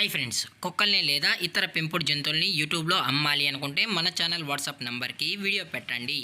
Hi friends, కుక్కల్ని లేదా ఇతర పెంపుడు జంతువుల్ని యూట్యూబ్లో అమ్మాలి అనుకుంటే మన ఛానల్ వాట్సాప్ నెంబర్కి వీడియో పెట్టండి.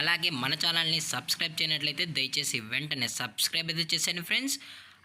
అలాగే మన ఛానల్ని సబ్స్క్రైబ్ చేయనట్లయితే దయచేసి వెంటనే సబ్స్క్రైబ్ అయితే చేసేయండి ఫ్రెండ్స్.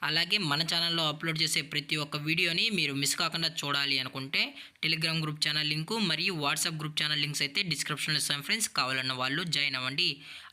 అలాగే మన ఛానల్లో అప్లోడ్ చేసే ప్రతి ఒక్క వీడియోని మీరు మిస్ కాకుండా చూడాలి అనుకుంటే టెలిగ్రామ్ గ్రూప్ ఛానల్ లింకు మరియు వాట్సాప్ గ్రూప్ ఛానల్ లింక్స్ అయితే డిస్క్రిప్షన్లో ఇస్తాం ఫ్రెండ్స్. కావాలన్న వాళ్ళు జాయిన్ అవ్వండి.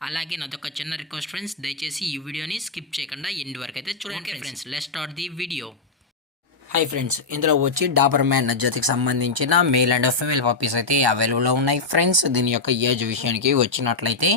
అలాగే నాదొక చిన్న రిక్వెస్ట్ ఫ్రెండ్స్, దయచేసి ఈ వీడియోని స్కిప్ చేయకుండా ఎండ్ వరకు అయితే చూడండి friends. Let's start the video. Hi friends, ఇందులో వచ్చి డాబర్ మ్యాన్ జాతికి సంబంధించిన మేల్ అండ్ ఫీమేల్ పప్పీస్ అయితే అవైలబుల్లో ఉన్నాయి ఫ్రెండ్స్. దీని యొక్క ఏజ్ విషయానికి వచ్చినట్లయితే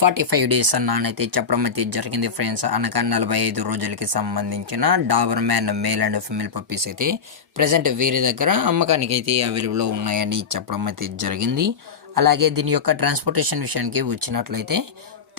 45 డేస్ అన్నైతే చెప్పడం అయితే జరిగింది ఫ్రెండ్స్. అనగా 45 రోజులకి సంబంధించిన Dabur man male and female puppies అయితే ప్రజెంట్ వీరి దగ్గర అమ్మకానికి అయితే అవైలబుల్లో ఉన్నాయని చెప్పడం అయితే జరిగింది. అలాగే దీని యొక్క ట్రాన్స్పోర్టేషన్ విషయానికి వచ్చినట్లయితే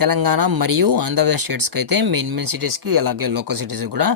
తెలంగాణ మరియు ఆంధ్రప్రదేశ్ స్టేట్స్కి అయితే మెయిన్ సిటీస్కి అలాగే లోకల్ సిటీస్కి కూడా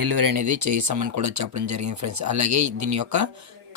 డెలివరీ అనేది చేస్తామని కూడా చెప్పడం జరిగింది ఫ్రెండ్స్. అలాగే దీని యొక్క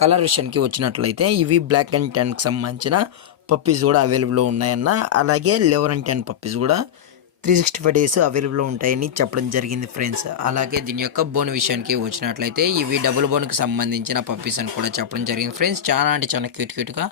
కలర్ విషయానికి వచ్చినట్లయితే ఇవి బ్లాక్ అండ్ టెన్కి సంబంధించిన పప్పీస్ కూడా అవైలబుల్లో ఉన్నాయన్న. అలాగే 11 and 10 పప్పీస్ కూడా 365 డేస్ అవైలబుల్లో ఉంటాయని చెప్పడం జరిగింది ఫ్రెండ్స్. అలాగే దీని యొక్క బోన్ విషయానికి వచ్చినట్లయితే ఇవి డబుల్ బోన్కి సంబంధించిన పప్పీస్ అని కూడా చెప్పడం జరిగింది ఫ్రెండ్స్. చాలా అంటే చాలా క్యూట్గా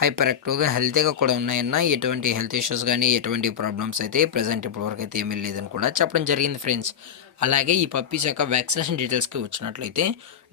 హైపర్ యాక్టివ్గా హెల్తీగా కూడా ఉన్నాయన్న. ఎటువంటి హెల్త్ ఇష్యూస్ కానీ ఎటువంటి ప్రాబ్లమ్స్ అయితే ప్రజెంట్ ఇప్పటివరకు అయితే ఏమీ లేదని కూడా చెప్పడం జరిగింది ఫ్రెండ్స్. అలాగే ఈ పప్పీస్ యొక్క వ్యాక్సినేషన్ డీటెయిల్స్కి వచ్చినట్లయితే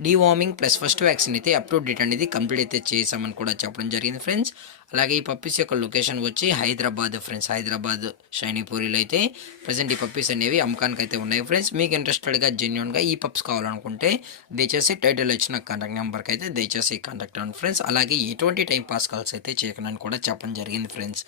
డీవార్మింగ్ ప్లస్ ఫస్ట్ వ్యాక్సిన్ అయితే అప్ టు డేట్ అనేది కంప్లీట్ అయితే చేసామని కూడా చెప్పడం జరిగింది ఫ్రెండ్స్. అలాగే ఈ పప్పీస్ యొక్క లొకేషన్ వచ్చి హైదరాబాద్ ఫ్రెండ్స్. హైదరాబాద్ షైనీపూరిలో అయితే ప్రజెంట్ ఈ పప్పీస్ అనేవి అమ్మకానికి అయితే ఉన్నాయి ఫ్రెండ్స్. మీకు ఇంట్రెస్టెడ్గా జెన్యున్గా ఈ పప్స్ కావాలనుకుంటే దయచేసి టైటిల్ ఇచ్చిన కాంటాక్ట్ నెంబర్కి అయితే దయచేసి కాంటాక్ట్ అవ్వండి ఫ్రెండ్స్. అలాగే ఎటువంటి టైం పాస్ కాల్స్ అయితే చేయకుండా కూడా చెప్పడం జరిగింది ఫ్రెండ్స్.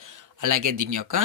అలాగే దీని యొక్క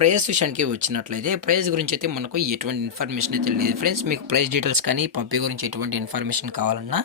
ప్రైస్ విషయానికి వచ్చినట్లయితే ప్రైస్ గురించి అయితే మనకు ఎటువంటి ఇన్ఫర్మేషన్ అయితే లేదు ఫ్రెండ్స్. మీకు ప్రైస్ డీటెయిల్స్ కానీ పప్పీ గురించి ఎటువంటి ఇన్ఫర్మేషన్ కావాలన్నా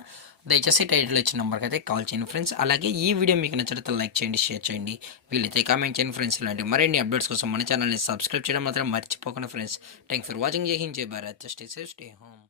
దయచేసి టైటిల్ ఇచ్చిన నెంబర్కి అయితే కాల్ చేయండి ఫ్రెండ్స్. అలాగే ఈ వీడియో మీకు నచ్చితే లైక్ చేయండి, షేర్ చేయండి, వీళ్ళైతే కామెంట్ చేయండి ఫ్రెండ్స్. ఇలాంటి మరిన్ని అప్డేట్స్ కోసం మన ఛానల్ని సబ్స్క్రైబ్ చేయడం మాత్రం మర్చిపోకండి ఫ్రెండ్స్. Thanks for watching. జై హింద్, జై Bharat, stay safe, stay home.